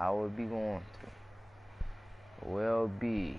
I would be going to will be.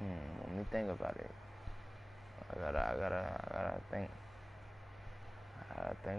Let me think about it. I gotta think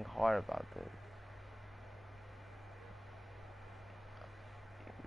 hard about this.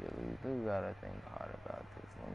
You really do gotta think hard about this. Let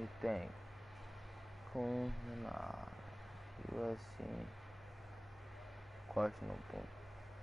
me think. USC, questionable.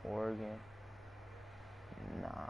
Oregon, nah.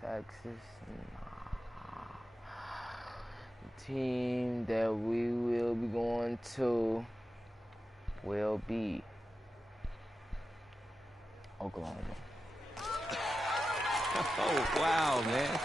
Texas, nah. The team that we will be going to will be Oklahoma. Oh, wow, man.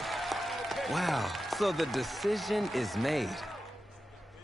Wow. So the decision is made.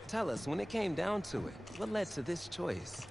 Tell us, when it came down to it, what led to this choice?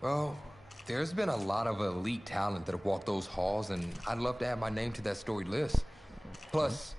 Well, there's been a lot of elite talent that have walked those halls, and I'd love to add my name to that storied list. Plus,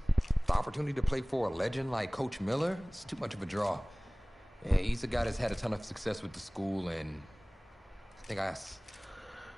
the opportunity to play for a legend like Coach Miller is too much of a draw. Yeah, he's a guy that's had a ton of success with the school, and I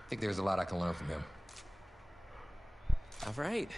think there's a lot I can learn from him. All right.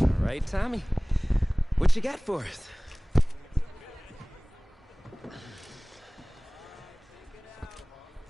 All right, Tommy. What you got for us?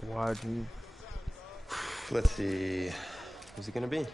Why'd you? Let's see. Who's it gonna be?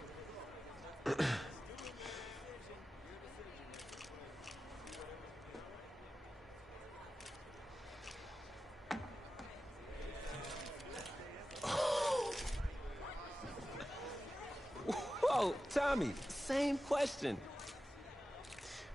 Whoa, Tommy, same question.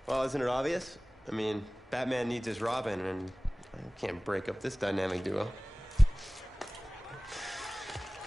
Well, isn't it obvious? I mean, Batman needs his Robin, and I can't break up this dynamic duo.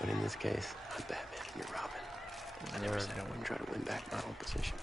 But in this case, I'm Batman and you're Robin. I never said I wouldn't try to win back my own position.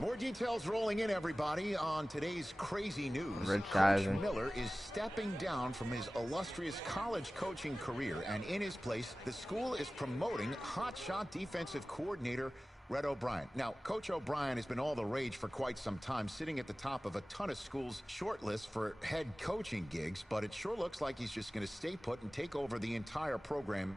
More details rolling in, everybody, on today's crazy news. Coach Miller is stepping down from his illustrious college coaching career, and in his place, the school is promoting hotshot defensive coordinator Red O'Brien. Now, Coach O'Brien has been all the rage for quite some time, sitting at the top of a ton of schools' shortlists for head coaching gigs, but it sure looks like he's just going to stay put and take over the entire program.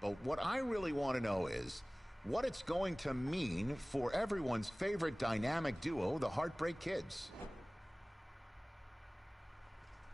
But what I really want to know is what it's going to mean for everyone's favorite dynamic duo, the Heartbreak Kids.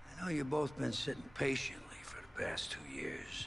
I know you've both been sitting patiently for the past 2 years,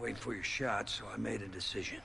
waiting for your shot, so I made a decision.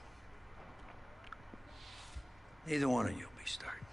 Neither one of you will be starting.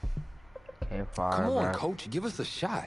Can't fire Come on, back. Coach, give us a shot.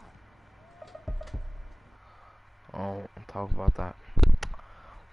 Oh, talk about that.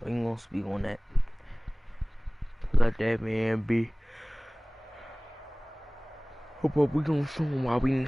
We ain't gonna speak on that. Let that man be. But we gonna show him why we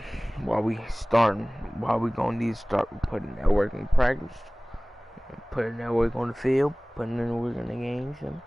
gonna need to start putting that work in practice, putting that work on the field, putting in the work in the games, and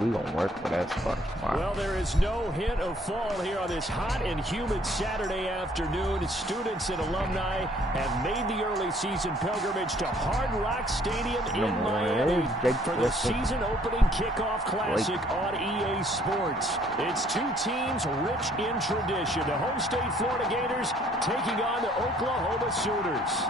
we gonna work for that spot. Wow. Well, there is no hint of fall here on this hot and humid Saturday afternoon. Students and alumni have made the early season pilgrimage to Hard Rock Stadium in Miami for the season-opening kickoff classic on EA Sports. It's two teams rich in tradition. The home state Florida Gators taking on the Oklahoma Sooners.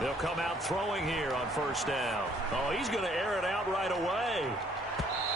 They'll come out throwing here on first down. Oh, he's going to air it out right away.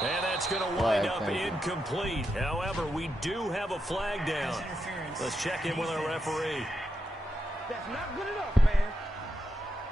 And that's going to wind up incomplete. However, we do have a flag down. Let's check in with our referee. That's not good enough, man.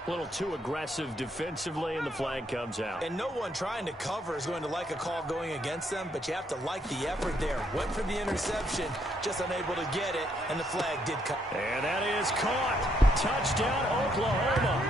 A little too aggressive defensively, and the flag comes out. And no one trying to cover is going to like a call going against them, but you have to like the effort there. Went for the interception, just unable to get it, and the flag did come. And that is caught. Touchdown, Oklahoma.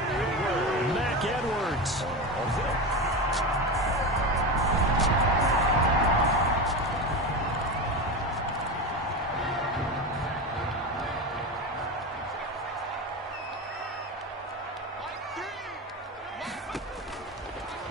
Mac Edwards.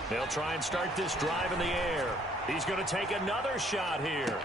They'll try and start this drive in the air. He's going to take another shot here.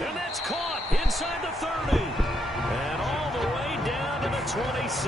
And that's caught inside the 30. And all the way down to the 26.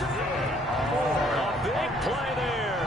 A big play there.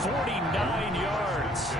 49 yards.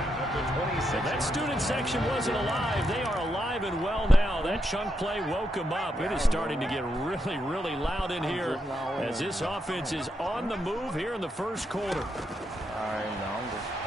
And that student section wasn't alive. They are alive and well now. That chunk play woke them up. It is starting to get really, really loud in here as this offense is on the move here in the first quarter.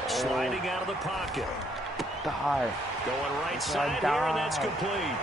Sliding out of the pocket. Going right side here, and that's complete.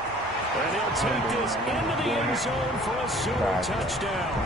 And he'll take this into the end zone for a Sooner touchdown.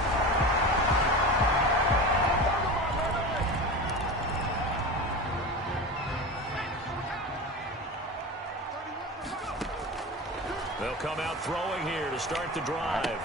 They'll come out throwing here to start the drive.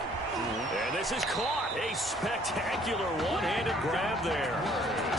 And this is caught. A spectacular one-handed grab there.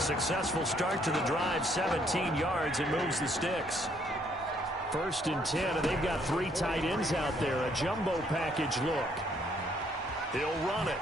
Successful start to the drive, 17 yards, and moves the sticks. 1st and 10, and they've got 3 tight ends out there. A jumbo package look. He'll run it.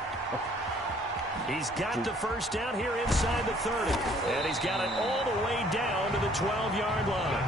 He's got the first down here inside the 30. And he's got it all the way down to the 12-yard line.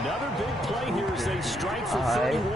Another big play here as they strike for 31.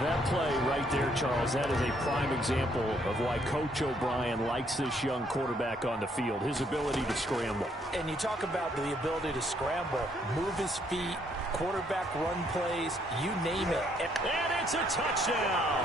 That play right there, Charles, that is a prime example of why Coach O'Brien likes this young quarterback on the field, his ability to scramble. And you talk about the ability to scramble, move his feet, quarterback run plays, you name it. And it's a touchdown.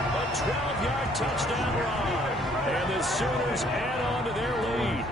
A 12-yard touchdown run. And the Sooners add on to their lead.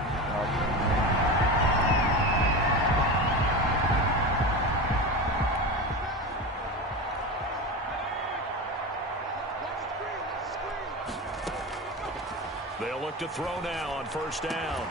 They'll look to throw now on 1st down.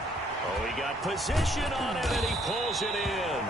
Oh, he got position on it, and he pulls it in.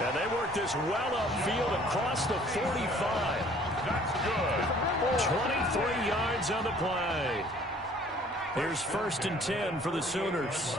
And they work this well upfield across the 45. That's good. 23 yards on the play. Here's 1st and 10 for the Sooners.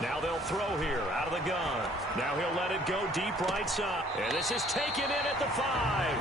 Now they'll throw here out of the gun. Now he'll let it go deep right side. And this is taken in at the 5.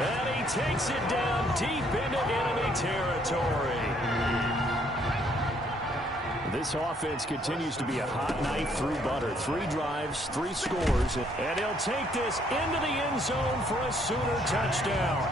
And he takes it down deep into enemy territory. This offense continues to be a hot knife through butter. 3 drives, 3 scores. And he'll take this into the end zone for a Sooner touchdown.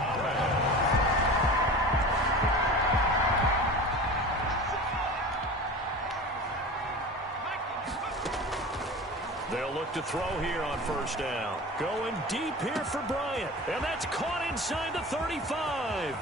They'll look to throw here on 1st down. Going deep here for Bryant. And that's caught inside the 35.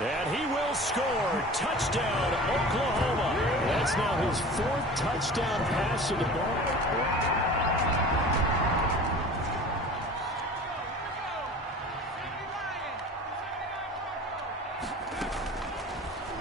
And he will score. Touchdown, Oklahoma. That's now his 4th touchdown pass of the ball.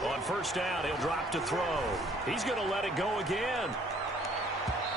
On 1st down, he'll drop to throw. He's going to let it go again.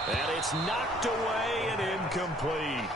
And it's knocked away and incomplete.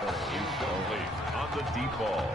On the deep ball.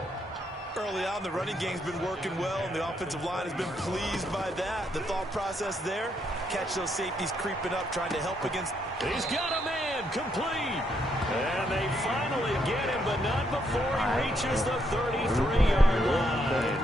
Early on, the running game's been working well, and the offensive line has been pleased by that. The thought process there, catch those safeties creeping up, trying to help against. He's got a man, complete. And they finally get him, but not before he reaches the 33-yard line.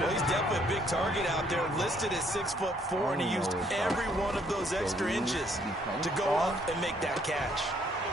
Well, he's definitely a big target out there, listed at 6'4", and he used every one of those extra inches to go up and make that catch.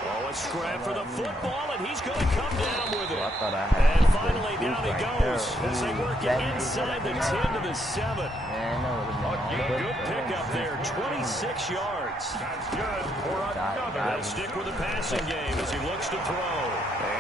Oh, a scrap for the football, and he's going to come down with it. And finally, down he goes as they work it inside the 10 to the 7. Good pickup there, 26 yards. That's good for another. They'll stick with the passing game as he looks to throw.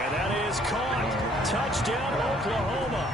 And that is caught. Touchdown, Oklahoma.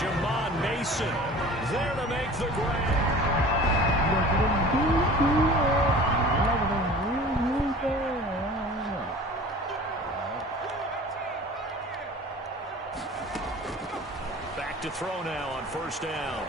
Jamon Mason there to make the grab. Back to throw now on 1st down.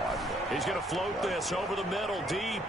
He's going to float this over the middle deep.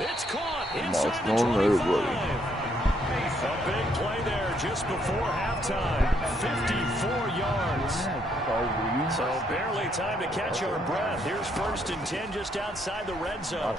It's caught inside the 25. A big play there just before halftime. 54 yards. So barely time to catch our breath. Here's 1st and 10 just outside the red zone.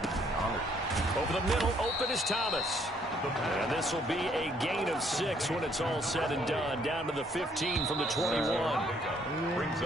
Over the middle, open is Thomas. And this will be a gain of 6 when it's all said and done. Down to the 15 from the 21.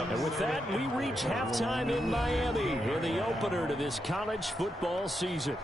And with that, we reach halftime in Miami in the opener to this college football season.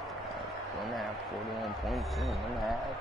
1.5, 41 points in 1.5.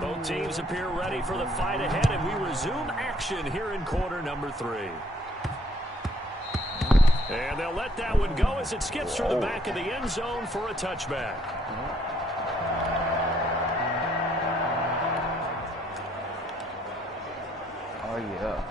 Both teams appear ready for the fight ahead, and we resume action here in quarter number 3. And they'll let that one go as it skips through the back of the end zone for a touchback. Oh, yeah.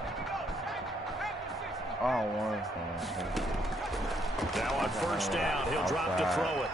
Oh, one. Now on first down, he'll drop to throw it.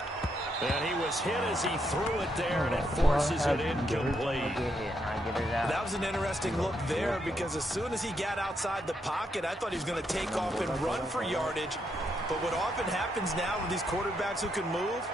And he was hit as he threw it there, and it forces it incomplete. That was an interesting look there because as soon as he got outside the pocket, I thought he was going to take off and run for yardage. But what often happens now with these quarterbacks who can move,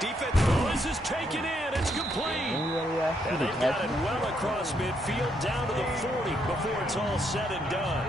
defense. This is taken in. It's complete. And they've got it well across midfield down to the 40 before it's all said and done.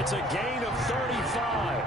It's a gain of 35.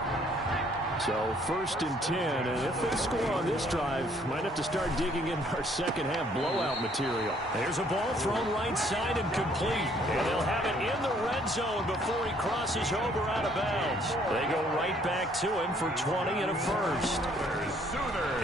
So first and 10, and if they score on this drive, might have to start digging in our second half blowout material. There's a ball thrown right side and complete. And they'll have it in the red zone before he crosses over out of bounds. They go right back to him for 20 and a first.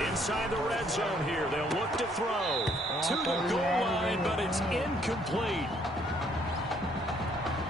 Inside the red zone here, they'll look to throw. To the goal line, but it's incomplete.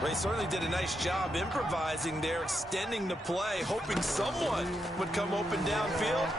They certainly did a nice job improvising there, extending the play, hoping someone would come open downfield,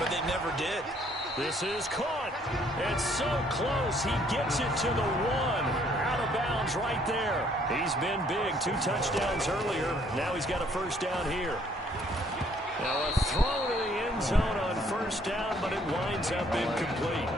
but they never did. This is caught. It's so close. He gets it to the 1. Out of bounds right there. He's been big. 2 touchdowns earlier. Now he's got a first down here. Now a throw to the end zone on first down, but it winds up incomplete.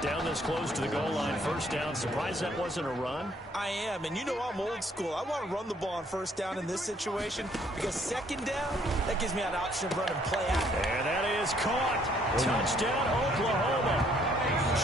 Down this close to the goal line, first down. Surprised that wasn't a run? I am, and you know I'm old school. I want to run the ball on first down in this situation because second down, that gives me an option of running play out. And that is caught. Touchdown, Oklahoma.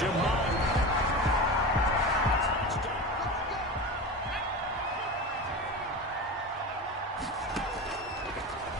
Jamal.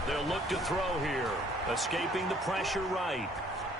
They'll look to throw here. Escaping the pressure right.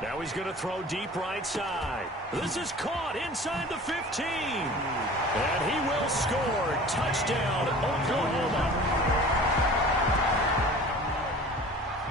Now he's going to throw deep right side. This is caught inside the 15. And he will score. Touchdown, Oklahoma.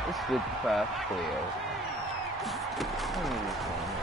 It's 55-12.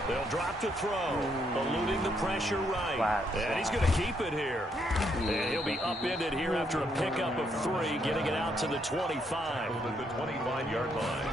They'll drop to throw. Eluding the pressure right. And he's going to keep it here. And he'll be upended here after a pickup of 3, getting it out to the 25. At the 25-yard line.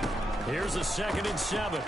Here's a 2nd and 7.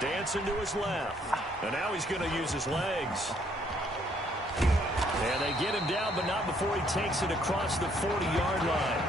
Dancing to his left. And now he's going to use his legs. And they get him down, but not before he takes it across the 40-yard line.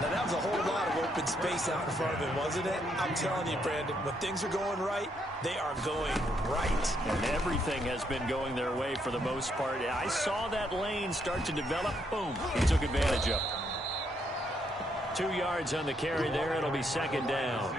Now, that was a whole lot of open space out in front of him, wasn't it? I'm telling you, Brandon, when things are going right, they are going right. And everything has been going their way for the most part. I saw that lane start to develop. Boom. He took advantage of it. 2 yards on the carry there. It'll be second down.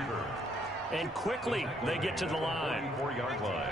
And quickly, they get to the line. 4-yard line.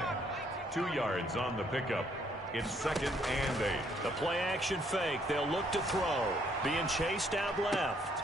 2 yards on the pickup. It's 2nd and 8. The play action fake. They'll look to throw. Being chased out left.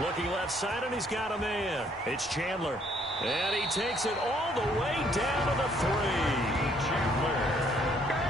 Looking left side, and he's got a man. It's Chandler. And he takes it all the way down to the 3. Chandler.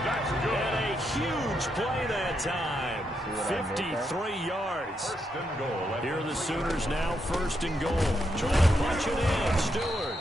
That's good. And a huge play that time. 53 yards. First and goal. Here are the Sooners now, first and goal. Trying to punch it in. Stewart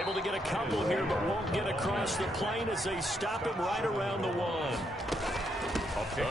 able to get a couple here, but won't get across the plane as they stop him right around the 1.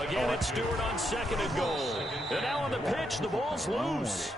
Again, it's Stewart on 2nd and goal. And now on the pitch, the ball's loose.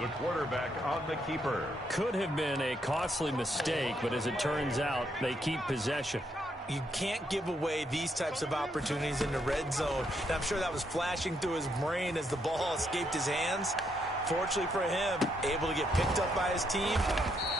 The quarterback on the keeper. Could have been a costly mistake, but as it turns out, they keep possession. You can't give away these types of opportunities in the red zone. And I'm sure that was flashing through his brain as the ball escaped his hands. Fortunately for him, able to get picked up by his team,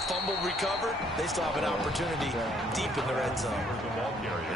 fumbled, recovered. They still have an opportunity deep in the red zone.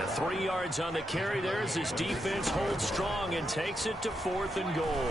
3 yards on the carry there as his defense holds strong and takes it to 4th and goal.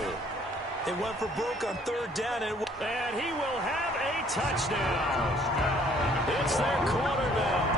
They went for broke on 3rd down. And he will have a touchdown. It's their quarterback.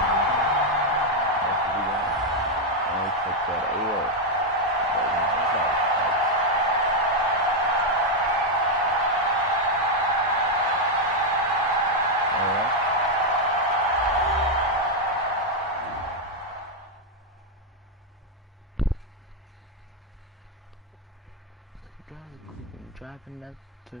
not to.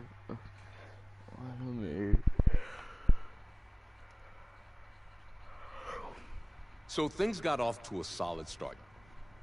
So things got off to a solid start.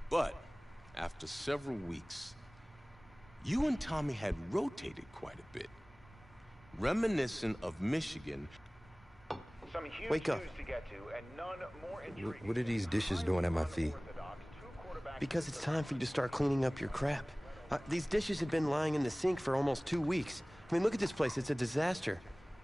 But after several weeks, you and Tommy had rotated quite a bit. Reminiscent of Michigan. Wake up. What are these dishes doing at my feet? Because it's time for you to start cleaning up your crap. These dishes have been lying in the sink for almost 2 weeks. I mean, look at this place. It's a disaster.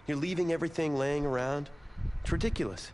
You're leaving everything laying around. It's ridiculous.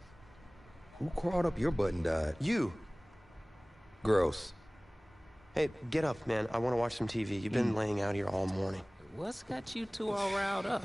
Who crawled up your butt and died? You. Gross. Hey, get up, man. I want to watch some TV. You've been laying out here all morning. What's got you two all riled up?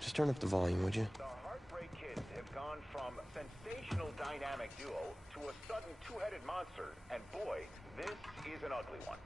Just turn up the volume, would you? The Heartbreak Kids have gone from sensational dynamic duo to a sudden two-headed monster. And boy, this is an ugly one.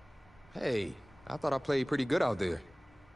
Hey, I thought I played pretty good out there.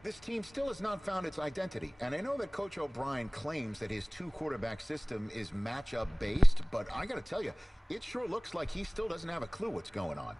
This team still has not found its identity, and I know that Coach O'Brien claims that his two-quarterback system is matchup-based, but I gotta tell you, it sure looks like he still doesn't have a clue what's going on.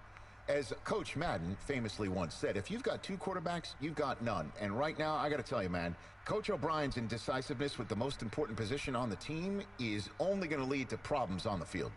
As Coach Madden famously once said, if you've got two quarterbacks, you've got none. And right now, I gotta tell you, man, Coach O'Brien's indecisiveness with the most important position on the team is only gonna lead to problems on the field.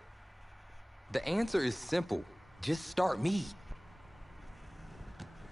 The answer is simple. Just start me.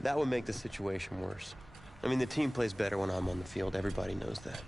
That would make the situation worse. I mean, the team plays better when I'm on the field. Everybody knows that.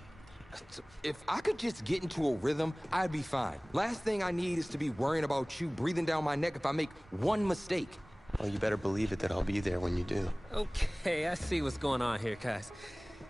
If I could just get into a rhythm, I'd be fine. Last thing I need is to be worrying about you breathing down my neck if I make one mistake. Well, you better believe it that I'll be there when you do. Okay, I see what's going on here, guys.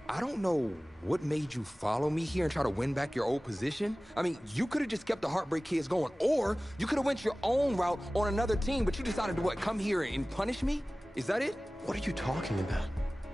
I don't know what made you follow me here and try to win back your old position. I mean, you could have just kept the Heartbreak Kids going, or you could have went your own route on another team, but you decided to, what, come here and punish me? Is that it? What are you talking about?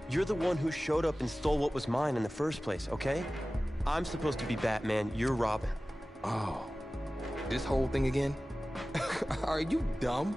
You're the one who showed up and stole what was mine in the first place, okay? I'm supposed to be Batman, you're Robin. Oh, this whole thing again? Are you dumb?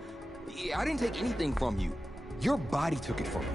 I didn't take anything from you. Your body took it from you.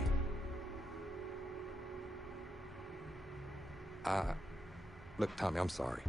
Look, Tommy, I'm sorry.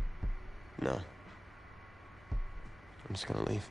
No. I'm just gonna leave.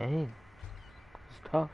Dang. It's tough.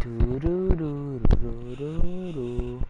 Do do do do do do.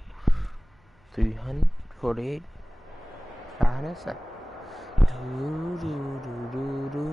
348. Find us up. Do do do do do.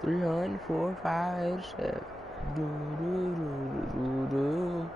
304, 5, 7. Do do do do do.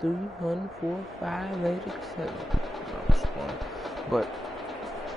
304, 5, 8, 7. But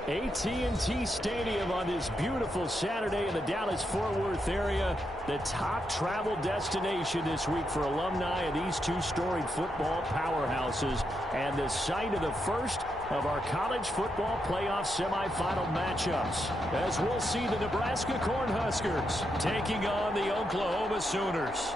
AT&T Stadium on this beautiful Saturday in the Dallas-Fort Worth area, the top travel destination this week for alumni of these two storied football powerhouses, and the site of the first of our college football playoff semifinal matchups, as we'll see the Nebraska Cornhuskers taking on the Oklahoma Sooners.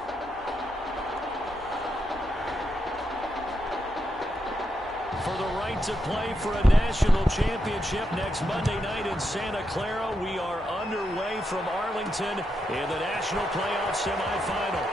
For the right to play for a national championship next Monday night in Santa Clara, we are underway from Arlington in the national playoff semifinal.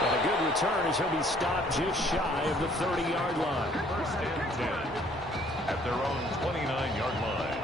And a good return as he'll be stopped just shy of the 30-yard line. First and 10 at their own 29-yard line.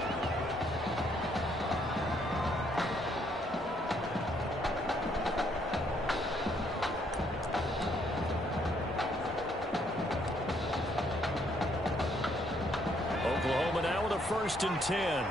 Oklahoma now with a 1st and 10.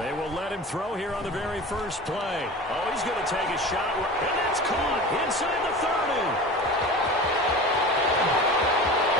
They will let him throw here on the very first play. Oh, he's going to take a shot, and that's caught inside the 30.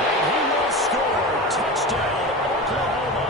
And he will score. Touchdown, Oklahoma.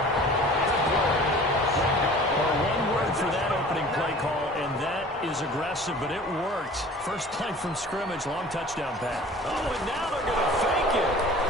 Well, one word for that opening play call, and that is aggressive, but it worked. First play from scrimmage, long touchdown pass. Oh, and now they're going to fake it.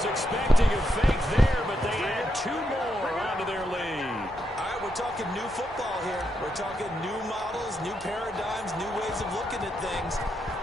Expecting a fake there, but they add 2 more onto their lead. All right, we're talking new football here. We're talking new models, new paradigms, new ways of looking at things.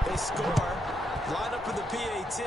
They score, line up with the PAT,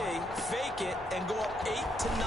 fake it, and go up 8-0. I'm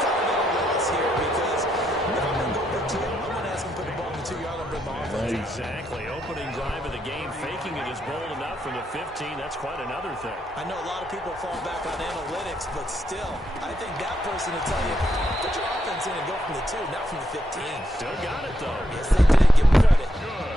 talking about a loss here because if I'm going to go for 2, I'm going to ask him to put the ball in the 22-yard line, bring the offense. Exactly. Opening drive of the game, faking it is bold enough from the 15. That's quite another thing. I know a lot of people fall back on analytics, but still, I think that person will tell you, put your offense in and go from the 2, not from the 15. Still got it, though. Yes, they did. Give them credit.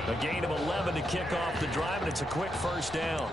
A gain of 11 to kick off the drive, and it's a quick first down.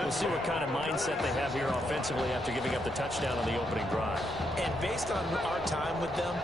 We'll see what kind of mindset they have here offensively after giving up the touchdown on the opening drive. And based on our time with them,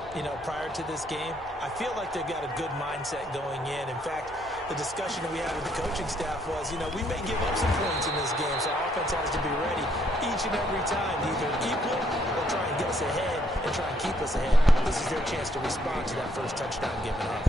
prior to this game, I feel like they've got a good mindset going in. In fact, the discussion that we had with the coaching staff was, we may give up some points in this game, so our offense has to be ready each and every time to either equal or try and get us ahead and try and keep us ahead. This is their chance to respond to that first touchdown given up.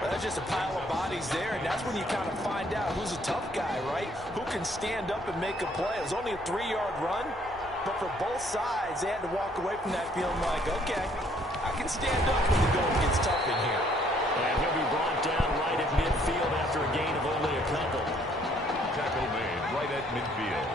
Well, that's just a pile of bodies there, and that's when you kind of find out who's a tough guy, right? Who can stand up and make a play. It was only a 3-yard run, but for both sides, they had to walk away from that feeling like, okay, I can stand up when the going gets tough in here. And he'll be brought down right at midfield after a gain of only a couple. Tackle made right at midfield.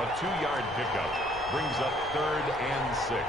A 2-yard pickup brings up 3rd and 6.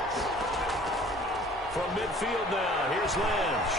From midfield now, here's Lynch.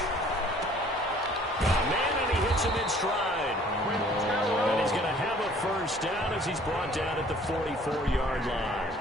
Man, and he hits him in stride. And he's going to have a first down as he's brought down at the 44-yard line.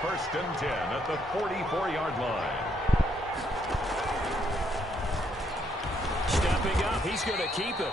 1st and 10 at the 44-yard line. Stepping up, he's going to keep it.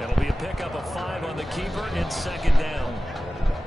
It'll be a pickup of 5 on the keeper and 2nd down.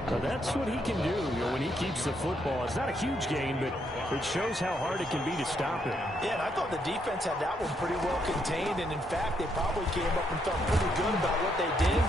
Well, that's what he can do, when he keeps the football. It's not a huge gain, but it shows how hard it can be to stop it. Yeah, and I thought the defense had that one pretty well contained, and in fact, they probably came up and felt pretty good about what they did.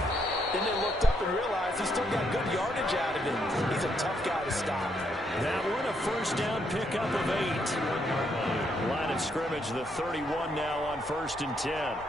Then they looked up and realized he still got good yardage out of it. He's a tough guy to stop. That one, a first down pickup of 8. Line of scrimmage, the 31 now on 1st and 10.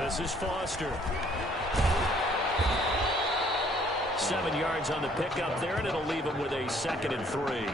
This is Foster. 7 yards on the pickup there, and it'll leave him with a 2nd and 3.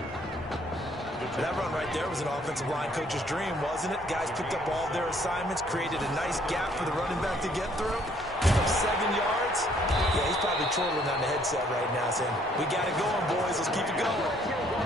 That run right there was an offensive line coach's dream, wasn't it? Guys picked up all of their assignments, created a nice gap for the running back to get through. Picked up 7 yards. Yeah, he's probably chortling on the headset right now saying, we got it going, boys. Let's keep it going.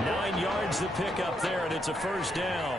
9 yards the pickup there, and it's a first down.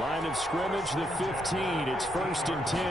Line of scrimmage, the 15. It's 1st and 10.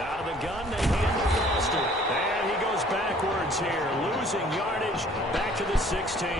Out of the gun, they hand to Foster. And he goes backwards here, losing yardage back to the 16.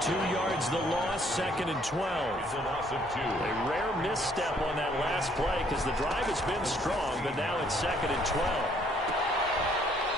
2 yards the loss, 2nd and 12. It's a loss of 2. A rare misstep on that last play because the drive has been strong, but now it's 2nd and 12.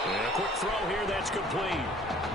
And a quick throw here, that's complete.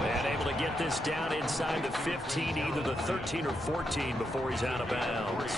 And able to get this down inside the 15, either the 13 or 14 before he's out of bounds.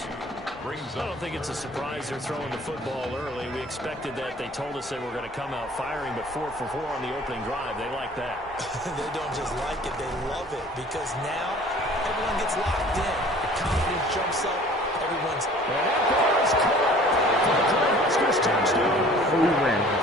I don't think it's a surprise they're throwing the football early. We expected that. They told us they were going to come out firing, but 4 for 4 on the opening drive. They like that. They don't just like it, they love it, because now everyone gets locked in. The confidence jumps up. Everyone's... And that ball is caught for the Huskers touchdown.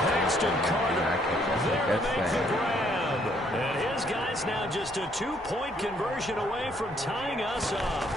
Paxton Carter there to make the grab. And his guy's now just a 2-point conversion away from tying us up.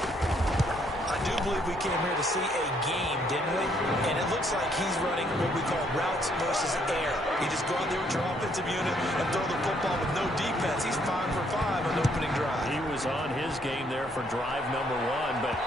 I do believe we came here to see a game, didn't we? And it looks like he's running what we call routes versus air. You just go out there with your offensive unit and throw the football with no defense. He's 5 for 5 on the opening drive. He was on his game there for drive number 1, but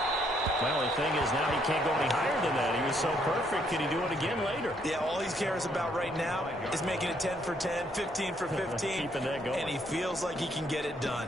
the only thing is now he can't go any higher than that. He was so perfect. Can he do it again later? Yeah, all he cares about right now is making it 10 for 10, 15 for 15. Keeping that going. And he feels like he can get it done.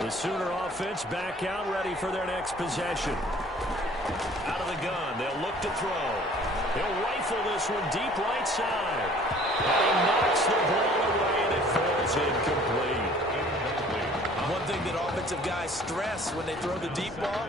The Sooner offense back out, ready for their next possession. Out of the gun, they'll look to throw. They'll rifle this one deep right side. And he knocks the ball away, and it falls incomplete. One thing that offensive guys stress when they throw the deep ball,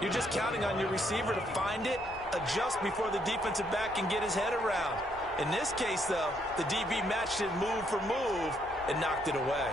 you're just counting on your receiver to find it, adjust before the defensive back can get his head around. In this case, though, the DB matched it move for move and knocked it away.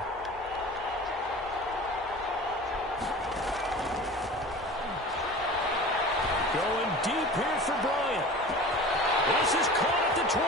Going deep here for Bryant. This is caught at the 20.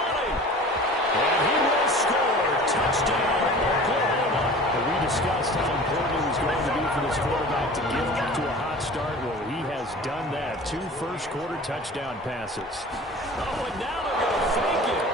And he will score. Touchdown, Oklahoma. But we discussed how important it was going to be for this quarterback to get off to a hot start. Well, he has done that. 2 first-quarter touchdown passes. Oh, and now they're going to fake it.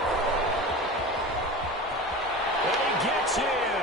And he gets in.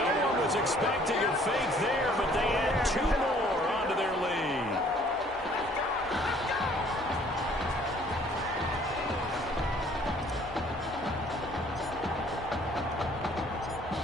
No expecting a fake there, but they add 2 more onto their lead.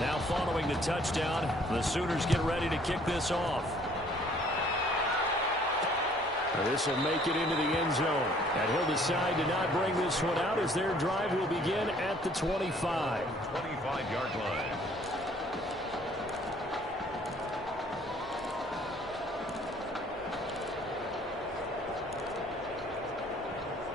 Now following the touchdown, the Sooners get ready to kick this off. This will make it into the end zone. And he'll decide to not bring this one out as their drive will begin at the 25. 25-yard line.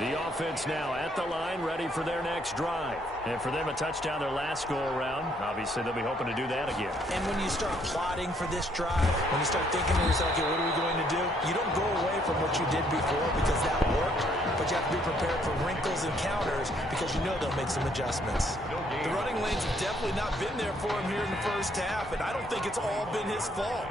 The offense now at the line, ready for their next drive. And for them, a touchdown their last go-around. Obviously, they'll be hoping to do that again. And when you start plotting for this drive, when you start thinking to yourself, okay, what are we going to do? You don't go away from what you did before because that worked, but you have to be prepared for wrinkles and counters because you know they'll make some adjustments. The running lanes have definitely not been there for him here in the first half, and I don't think it's all been his fault.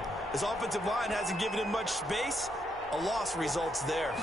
His offensive line hasn't given him much space. A loss results there.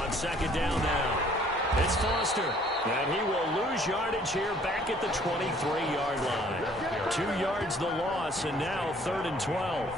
On second down now, it's Foster. And he will lose yardage here back at the 23-yard line. 2 yards the loss, and now 3rd and 12.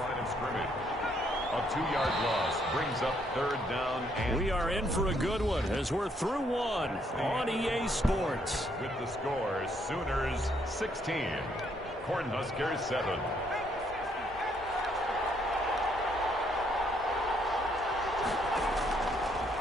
A 2-yard loss brings up 3rd down. And we are in for a good one as we're through one on EA Sports. With the score, Sooners 16, Cornhuskers 7.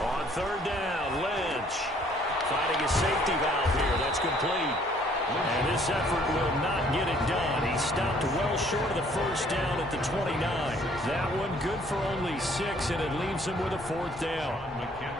On 3rd down, Lynch finding a safety valve here. That's complete. And this effort will not get it done. He stopped well short of the first down at the 29. That one good for only 6, and it leaves him with a 4th down.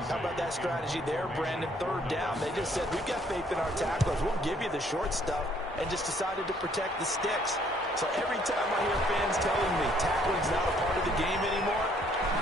How about that strategy there, Brandon? 3rd down. They just said, we've got faith in our tacklers. We'll give you the short stuff, and just decided to protect the sticks. So every time I hear fans telling me tackling's not a part of the game anymore,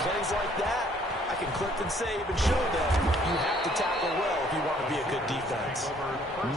plays like that, I can clip and save and show them you have to tackle well if you want to be a good defense.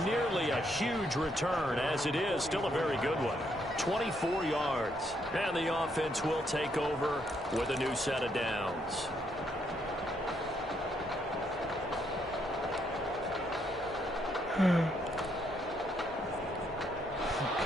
Nearly a huge return, as it is still a very good one. 24 yards. And the offense will take over with a new set of downs.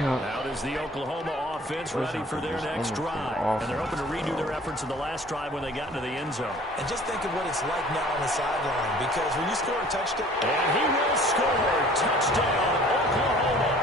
Out is the Oklahoma offense ready for their next drive. And they're hoping to redo their efforts in the last drive when they got into the end zone. And just think of what it's like now on the sideline, because when you score a touchdown. And he will score. Touchdown, Oklahoma.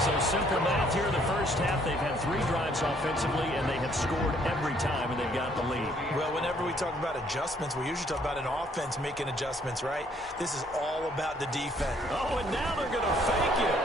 So simple math here in the first half. They've had 3 drives offensively, and they have scored every time, and they've got the lead. Well, whenever we talk about adjustments, we usually talk about an offense making adjustments, right? This is all about the defense. Oh, and now they're going to fake it.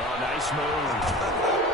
Oh, nice move.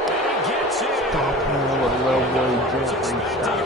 And he gets it. Stop him with a little boy Jeffrey stop.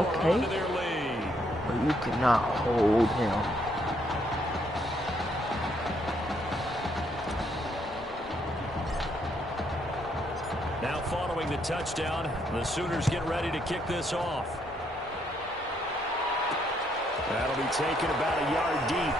Okay. But you cannot hold him. Now following the touchdown, the Sooners get ready to kick this off. That'll be taken about a yard deep.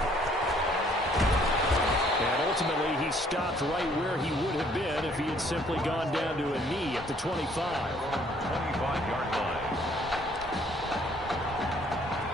And ultimately, he stopped right where he would have been if he had simply gone down to a knee at the 25. 25-yard line.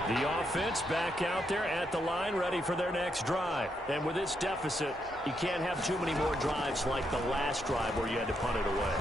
The offense back out there at the line, ready for their next drive. And with this deficit, you can't have too many more drives like the last drive where you had to punt it away.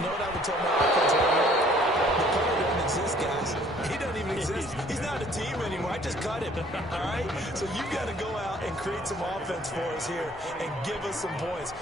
You know what I would tell my offensive line? The punter doesn't exist, guys. He doesn't even exist. He's not a team anymore. I just cut him, all right? So you've got to go out and create some offense for us here and give us some points.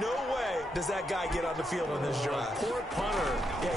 No way does that guy get on the field on this drive. Poor punter. Yeah,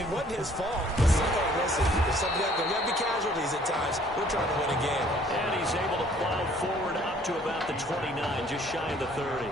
it wasn't his fault. Listen, if somebody got to be casualties at times, we're trying to win a game. And he's able to plow forward up to about the 29, just shy of the 30.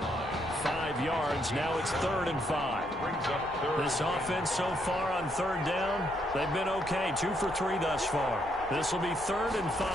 5 yards. Now it's 3rd and 5. This offense so far on 3rd down, they've been okay. 2 for 3 thus far. This will be 3rd and 5.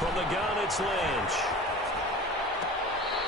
From the gun, it's Lynch.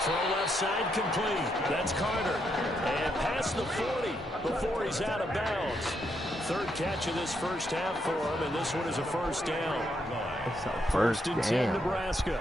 Throw left side complete. That's Carter. And past the 40 before he's out of bounds. 3rd catch of this first half for him, and this one is a 1st down. It's a 1st and 10, Nebraska.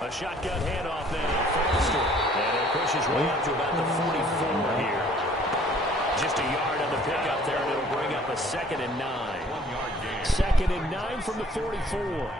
A shotgun handoff now. Foster. And it pushes way up to about the 44 here. Just a yard on the pickup there, and it'll bring up a 2nd and 9. 1 yard gain. 2nd and 9 from the 44.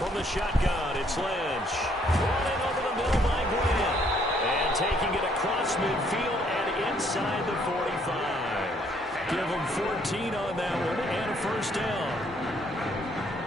From the shotgun, it's Lynch. Running over the middle by Grant. And taking it across midfield and inside the 45. Give them 14 on that one and a first down.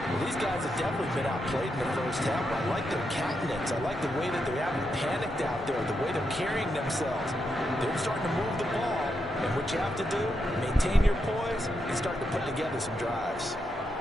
Well, these guys have definitely been outplayed in the first half. I like their countenance. I like the way that they haven't panicked out there, the way they're carrying themselves. They're starting to move the ball. And what you have to do, maintain your poise and start to put together some drives.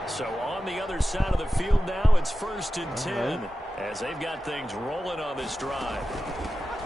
So on the other side of the field now, it's 1st and 10 as they've got things rolling on this drive.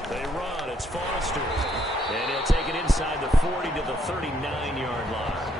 They run. It's Foster. And he'll take it inside the 40 to the 39-yard line.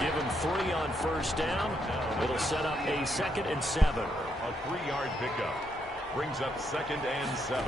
Give him 3 on first down. It'll set up a 2nd and 7. A 3-yard pickup brings up 2nd and 7.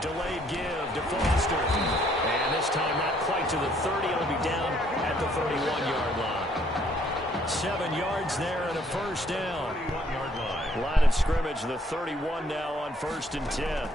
Delayed give to Foster. And this time not quite to the 30. It'll be down at the 31-yard line. 7 yards there and a first down. 31-yard line. Line of scrimmage, the 31 now on 1st and 10.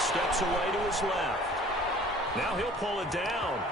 Steps away to his left. Now he'll pull it down.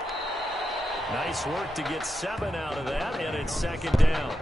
Nice work to get 7 out of that, and it's 2nd down.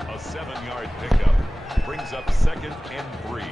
A 7-yard pickup brings up 2nd and 3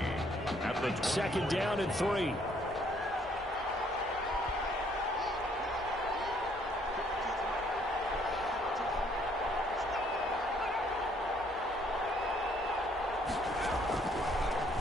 at the 2nd down and 3.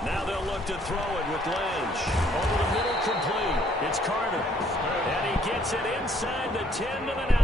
Now they'll look to throw it with Lynch. Over the middle, complete. It's Carter. And he gets it inside the 10 to the 9.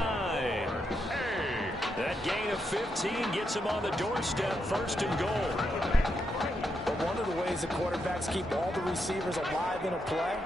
That gain of 15 gets him on the doorstep, 1st and goal. But one of the ways the quarterbacks keep all the receivers alive in a play,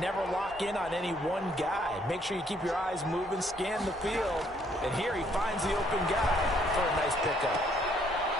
never lock in on any one guy. Make sure you keep your eyes moving, scan the field. And here he finds the open guy for a nice pickup.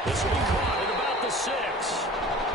This will be caught at about the 6.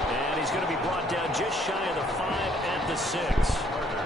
And he's going to be brought down just shy of the 5 at the 6.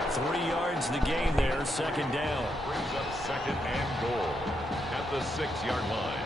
3 yards the gain there, 2nd down. Brings up 2nd and goal at the 6-yard line.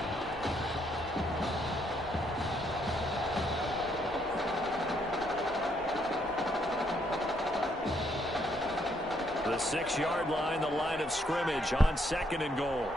The 6-yard line, the line of scrimmage on 2nd and goal.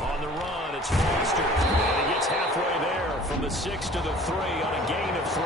On the run, it's Foster. And he gets halfway there from the 6 to the 3 on a gain of 3.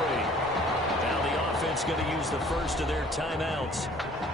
Now the offense going to use the first of their timeouts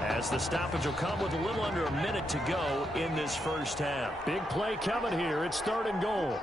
as the stoppage will come with a little under a minute to go in this first half. Big play coming here. It's 3rd and goal.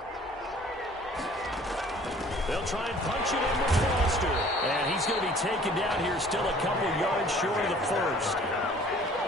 They'll try and punch it in with Foster. And he's going to be taken down here still a couple yards short of the first.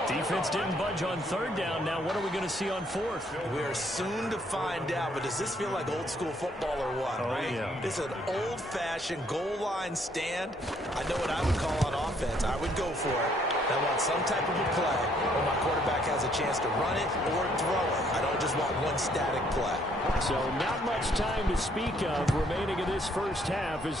Defense didn't budge on 3rd down. Now what are we going to see on 4th? We are soon to find out, but does this feel like old school football or what, right? Yeah. It's an old-fashioned goal line stand. I know what I would call on offense. I would go for it. I want some type of a play where my quarterback has a chance to run it or throw it. I don't just want one static play. So not much time to speak of remaining in this first half as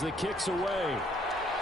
the kick's away.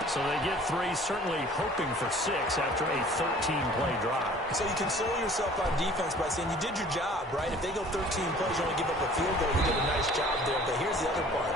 So they get 3, certainly hoping for 6 after a 13-play drive. So you console yourself on defense by saying you did your job, right? If they go 13 plays, you only give up a field goal, you did a nice job there. But here's the other part.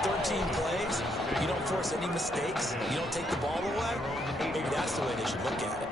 13 plays, you don't force any mistakes, you don't take the ball away. Maybe that's the way they should look at it.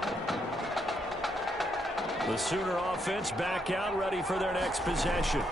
The Sooner offense back out, ready for their next possession.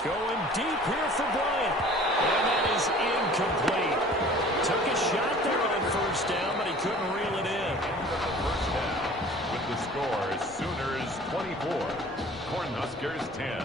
Going deep here for Bryant. And that is incomplete. Took a shot there on 1st down, but he couldn't reel it in. First down with the score Sooners 24, Cornhuskers 10.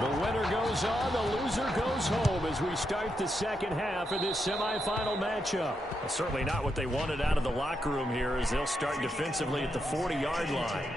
The winner goes on, the loser goes home as we start the second half of this semifinal matchup. Well, certainly not what they wanted out of the locker room here as they'll start defensively at the 40-yard line.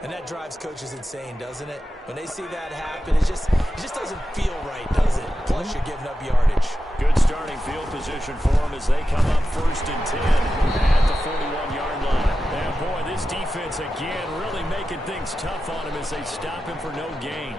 And that drives coaches insane, doesn't it? When they see that happen, it just doesn't feel right, does it? Plus, you're giving up yardage. Good starting field position for them as they come up 1st and 10 at the 41-yard line. And boy, this defense again really making things tough on him as they stop him for no gain.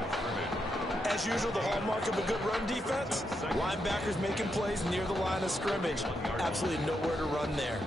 As usual, the hallmark of a good run defense, linebackers making plays near the line of scrimmage. Absolutely nowhere to run there.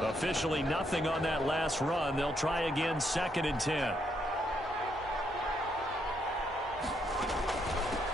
Officially nothing on that last run. They'll try again, 2nd and 10.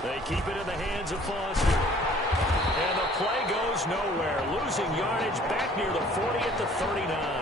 They keep it in the hands of Foster. And the play goes nowhere. Losing yardage back near the 40 at the 39.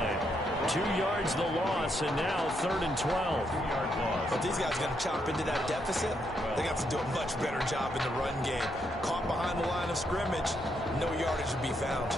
2 yards the loss, and now 3rd and 12. But these guys are going to chop into that deficit. They have to do a much better job in the run game. Caught behind the line of scrimmage, no yardage to be found.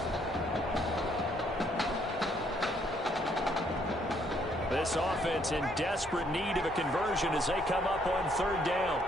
This offense in desperate need of a conversion as they come up on 3rd down.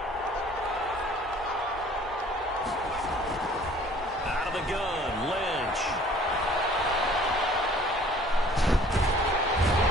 Out of the gun, Lynch.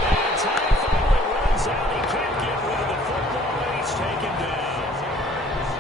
And time finally runs out. He can't get rid of the football, and he's taken down.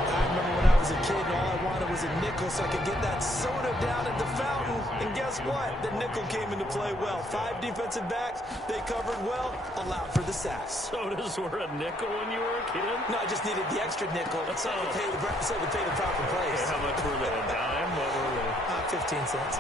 I remember when I was a kid and all I wanted was a nickel so I could get that soda down at the fountain. And guess what? The nickel came into play well. 5 defensive backs, they covered well, allowed for the sacks. Sodas were a nickel when you were a kid? No, I just needed the extra nickel so to pay the proper price. How much were they? A dime? What were they? 15 cents.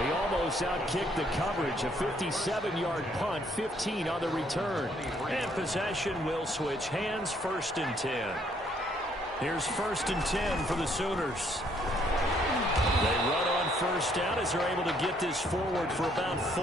He almost outkicked the coverage. A 57-yard punt, 15 on the return. And possession will switch hands, 1st and 10. Here's 1st and 10 for the Sooners. They run on 1st down as they're able to get this forward for about 4.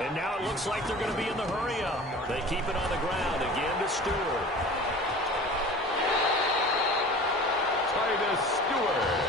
And now it looks like they're going to be in the hurry-up. They keep it on the ground again to Stewart. Titus Stewart.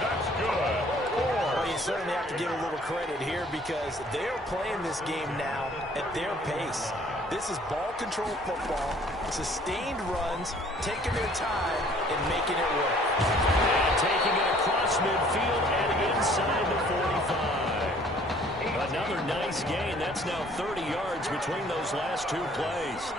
That's good. Well, you certainly have to give a little credit here because they're playing this game now at their pace. This is ball control football, sustained runs, taking their time and making it work. And taking it across midfield and inside the 45. Another nice gain. That's now 30 yards between those last 2 plays.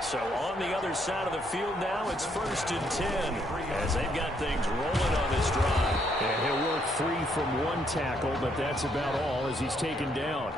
So on the other side of the field now, it's 1st and 10 as they've got things rolling on this drive. And he'll work free from 1 tackle, but that's about all as he's taken down.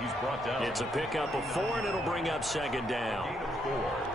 He's brought down. It's a pickup of 4, and it'll bring up 2nd down.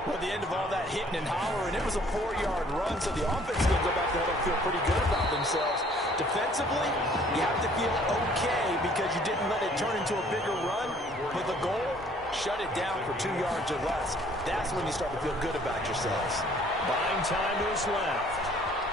Well, at the end of all that hitting and hollering, it was a 4-yard run, so the offense is going to go back there and feel pretty good about themselves. Defensively, you have to feel okay because you didn't let it turn into a bigger run, but the goal, shut it down for 2 yards or less. That's when you start to feel good about yourselves. Buying time to his left.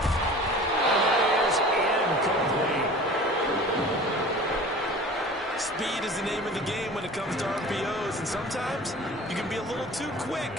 And that is incomplete. Speed is the name of the game when it comes to RPOs, and sometimes you can be a little too quick,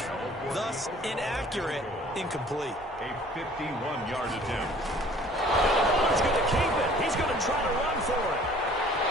thus inaccurate, incomplete. A 51-yard attempt. He's going to keep it. He's going to try to run for it.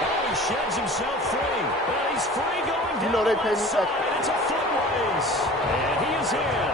Oh, he sheds himself free. Well, he's free going down the left side. It's a foot race. And he is in.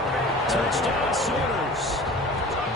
Touchdown Sooners.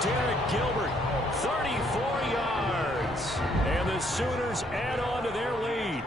Derek Gilbert, 34 yards. And the Sooners add on to their lead.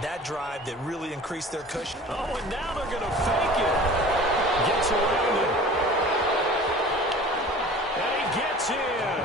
That drive that really increased their cushion. Oh, and now they're going to fake it. Gets around it. And he gets in.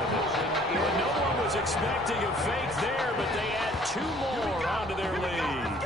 And no one was expecting a fake there, but they add 2 more onto their lead.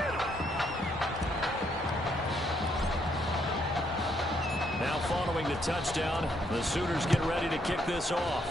Now following the touchdown, the Sooners get ready to kick this off.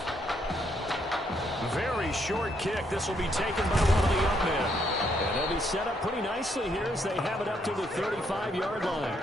Very short kick. This will be taken by one of the young men. And they'll be set up pretty nicely here as they have it up to the 35-yard line.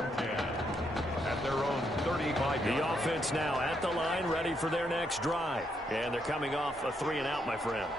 At their own 35. The offense now at the line, ready for their next drive. And they're coming off a 3-and-out, my friend.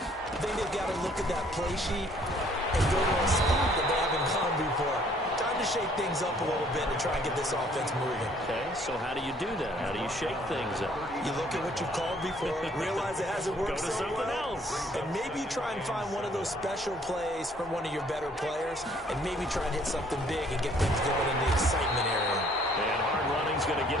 I think they've got to look at that play sheet and go to a spot that they haven't gone before. Time to shake things up a little bit and try and get this offense moving. Okay, so how do you do that? How do you shake things up? You look at what you've called before, realize it hasn't worked Go to so something well, else. and maybe try and find one of those special plays from one of your better players, and maybe try and hit something big and get things going in the excitement area. And hard running's going to get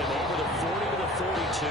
him over the 40 to the 42.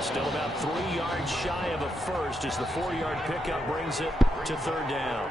Still about 3 yards shy of a first as the 4-yard pickup brings it to 3rd down.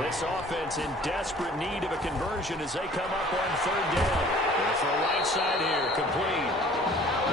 This offense in desperate need of a conversion as they come up on 3rd down. And for a right side here, complete.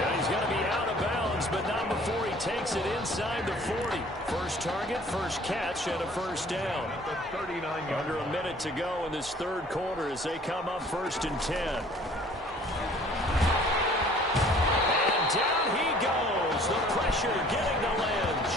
And he's going to be out of bounds, but not before he takes it inside the 40. First target, first catch, and a first down. Under a minute to go in this third quarter as they come up 1st and 10. And down he goes. The pressure getting to Lynch.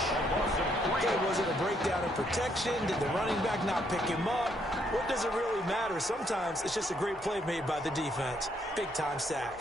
Was it a breakdown in protection? Did the running back not pick him up? What does it really matter? Sometimes it's just a great play made by the defense. Big-time sack.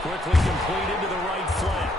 Quickly completed to the right flat.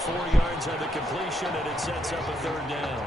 4 yards on the completion, and it sets up a third down.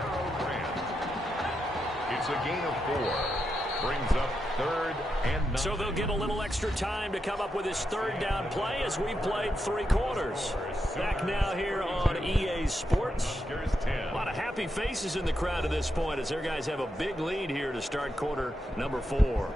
It's a gain of 4. Brings up 3rd and 9. So they'll get a little extra time to come up with this third down play as we played 3 quarters. Back now here on EA Sports. A lot of happy faces in the crowd at this point as their guys have a big lead here to start quarter number 4.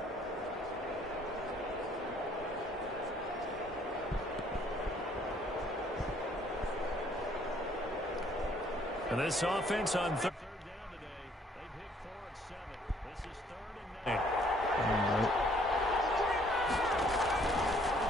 And this offense on third down today, they've hit 4 and 7. This is 3rd and 9.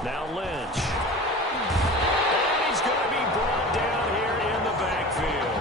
Now Lynch. And he's going to be brought down here in the backfield.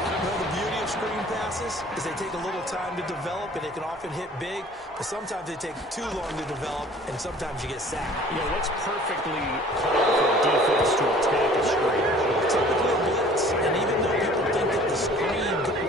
You know, the beauty of screen passes is they take a little time to develop, and they can often hit big, but sometimes they take too long to develop, and sometimes you get sacked. Yeah, what's perfectly called for a defense to attack a screen? Typically a blitz, and even though people think that the screen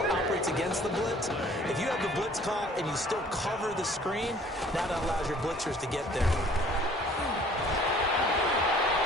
operates against the blitz, if you have the blitz caught and you still cover the screen, that allows your blitzers to get there.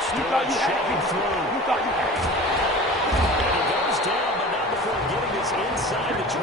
Stewart shoving through. And he goes down, but not before getting this inside the 25.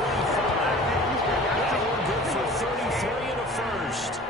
That one good for 33 and a first.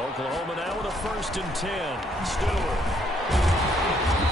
Oklahoma now with a 1st and 10. Stewart.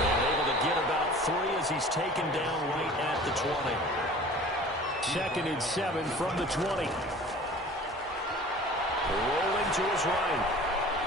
And able to get about 3 as he's taken down right at the 20. 2nd and 7 from the 20. Rolling to his right.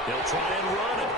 He'll try and run it.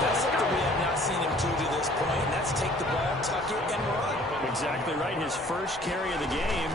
That's something we have not seen him do to this point, and that's take the ball, tuck it, and run. Exactly right. His first carry of the game.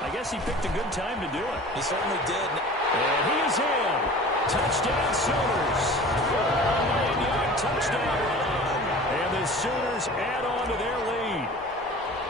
I guess he picked a good time to do it. He certainly did. And he is in. Touchdown Sooners. 9-yard touchdown run. And the Sooners add on to their lead.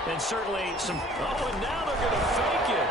And certainly some... Oh, and now they're going to fake it.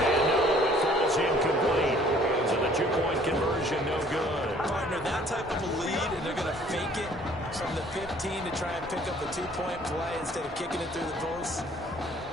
And no, it falls incomplete. So the 2-point conversion, no good. Partner, that type of a lead, and they're going to fake it from the 15 to try and pick up a 2-point play instead of kicking it through the post.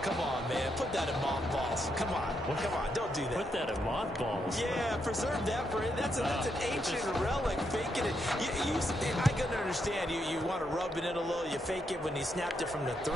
Come on, man. Put that in mothballs. Come on. Come on. Don't do that. Put that in mothballs? Yeah, preserve that for it. That's an ancient relic. Faking it. I can understand. You want to rub it in a little. You fake it when he snapped it from the 3.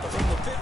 But from the 15,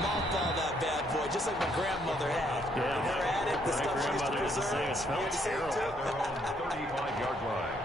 mothball that bad boy, just like my grandmother had. Yeah. You never had it? The stuff she used to preserve. It smells terrible. 35-yard line.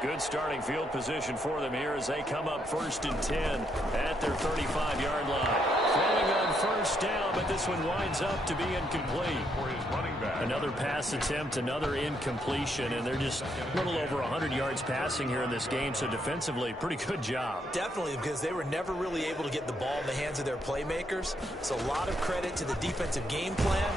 Good starting field position for them here as they come up 1st and 10 at their 35-yard line. Throwing on 1st down, but this one winds up to be incomplete. For his running back. Another pass attempt, another incompletion, and they're just a little over 100 yards passing here in this game, so defensively, pretty good job. Definitely, because they were never really able to get the ball in the hands of their playmakers. So a lot of credit to the defensive game plan,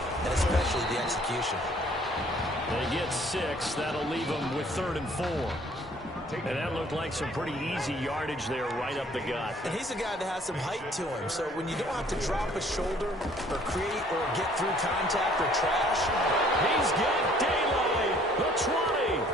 and especially the execution. They get 6. That'll leave them with 3rd and 4. And that looked like some pretty easy yardage there right up the gut. And he's a guy that has some height to him. So when you don't have to drop a shoulder or create or get through contact or trash. He's got daylight. The 20.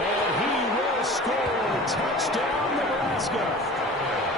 And he will score. Touchdown, Nebraska.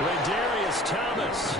Redarius Thomas,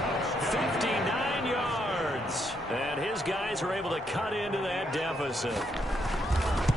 59 yards. And his guys are able to cut into that deficit.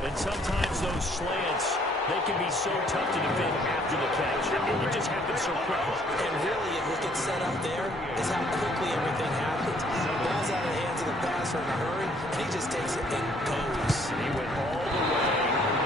And sometimes those slants, they can be so tough to defend after the catch. It just happens so quickly. And really, what gets set up there is how quickly everything happens. The ball's out of the hands of the passer in a hurry, and he just takes it and goes. He went all the way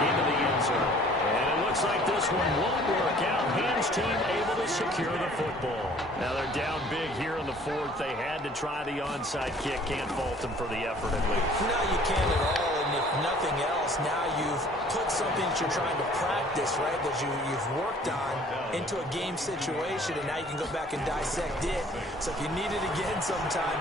into the end zone. And it looks like this one won't work out. Hams team able to secure the football. Now they're down big here in the 4th. They had to try the onside kick. Can't fault them for the effort at least. No, you can't at all. And if nothing else, now you've put something that you're trying to practice, right, that you've worked on into a game situation, and now you can go back and dissect it. So if you need it again sometime,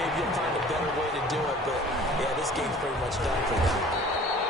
maybe you'll find a better way to do it. But, yeah, this game's pretty much done for them.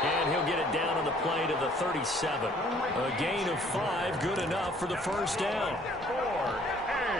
And he'll get it down on the play to the 37. A gain of 5, good enough for the first down.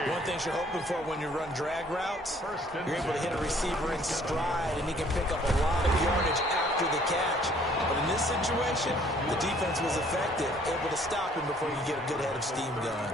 One thing you're hoping for when you run drag routes, you're able to hit a receiver in stride, and he can pick up a lot of yardage after the catch. But in this situation, the defense was effective, able to stop him before you get a good head of steam going.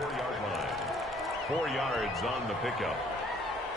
4 yards on the pickup.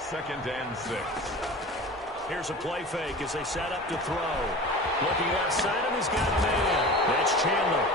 2nd and 6. Here's a play fake as they set up to throw. Looking left side, and he's got a man. That's Chandler.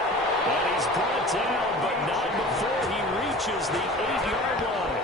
And he's brought down, but not before he reaches the 8-yard line.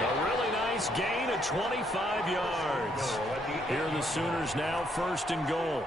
A really nice gain of 25 yards. Here are the Sooners now 1st and goal.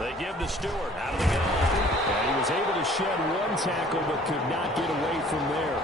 They give to Stewart out of the gun. And he was able to shed 1 tackle, but could not get away from there.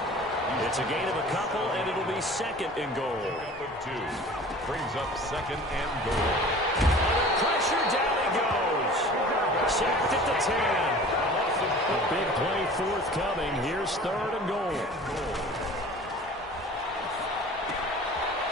It's a gain of a couple, and it'll be 2nd and goal. Pickup of 2. Brings up 2nd and goal. Under pressure, down he goes. Sacked at the 10. A big play forthcoming. Here's 3rd and goal.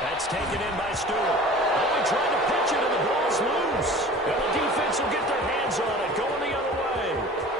That's taken in by Stewart. Oh, he tried to pitch it, and the ball's loose. And the defense will get their hands on it, going the other way.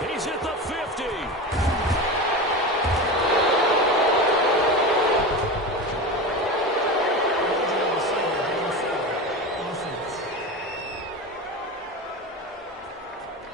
He's at the 50.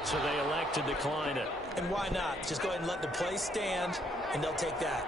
So they elect to decline it. And why not? Just go ahead and let the play stand, and they'll take that.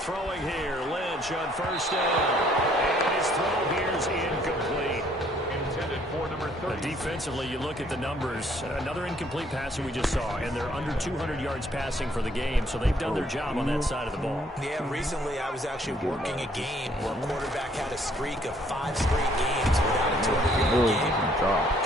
Throwing here, Lynch on 1st down. And his throw here is incomplete. Intended for number 30. Defensively, you look at the numbers. Another incomplete passer we just saw, and they're under 200 yards passing for the game, so they've done their job on that side of the ball. Yeah, recently I was actually working a game where a quarterback had a streak of 5 straight games without a 200-yard game.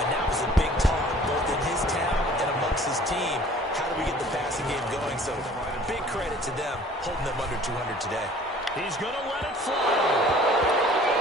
And that was a big talk, both in his town and amongst his team. How do we get the passing game going? So big credit to them, holding them under 200 today. He's going to let it fly.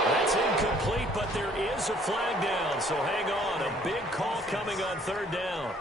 That's incomplete, but there is a flag down, so hang on. A big call coming on 3rd down.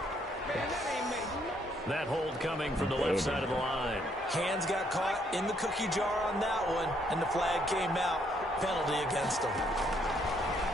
That hold coming from the left side of the line. Hands got caught in the cookie jar on that one, and the flag came out. Penalty against him.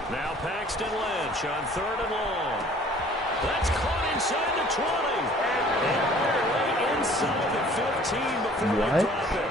Now Paxton Lynch on 3rd and long. That's caught inside the 20. And barely inside the 15 before they drop it.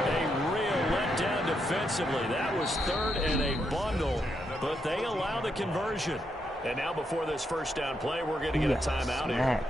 A real letdown defensively. That was 3rd and a bundle, but they allow the conversion. And now before this 1st down play, we're going to get a timeout here.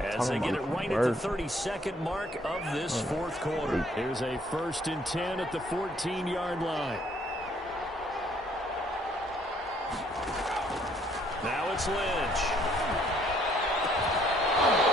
As they get it right at the 32nd mark of this 4th quarter. Here's a 1st and 10 at the 14-yard line. Now it's Lynch.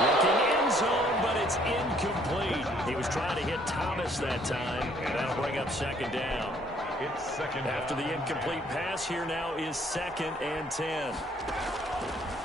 Looking end zone, but it's incomplete. He was trying to hit Thomas that time, and that'll bring up 2nd down. It's 2nd down. After the incomplete pass, here now is 2nd and 10.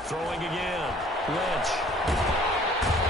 Throwing again. Lynch.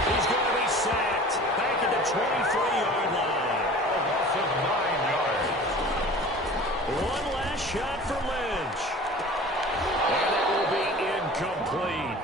He's going to be sacked. Back at the 23-yard line. A loss of 9 yards. One last shot for Lynch. And it will be incomplete.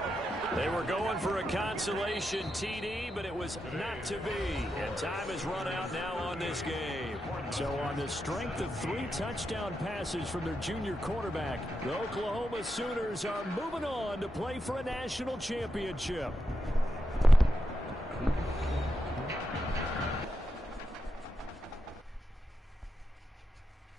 They were going for a consolation TD, but it was not to be. And time has run out now on this game. So on the strength of 3 touchdown passes from their junior quarterback, the Oklahoma Sooners are moving on to play for a national championship.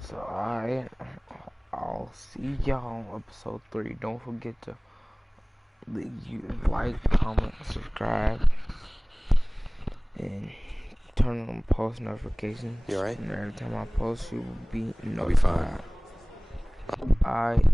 So I'll see y'all on episode 3. Don't forget to like, comment, subscribe, and turn on post notifications. You alright? And every time I post, you will be notified. I'll be fine. Alright.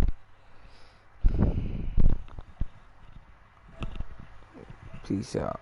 Peace out.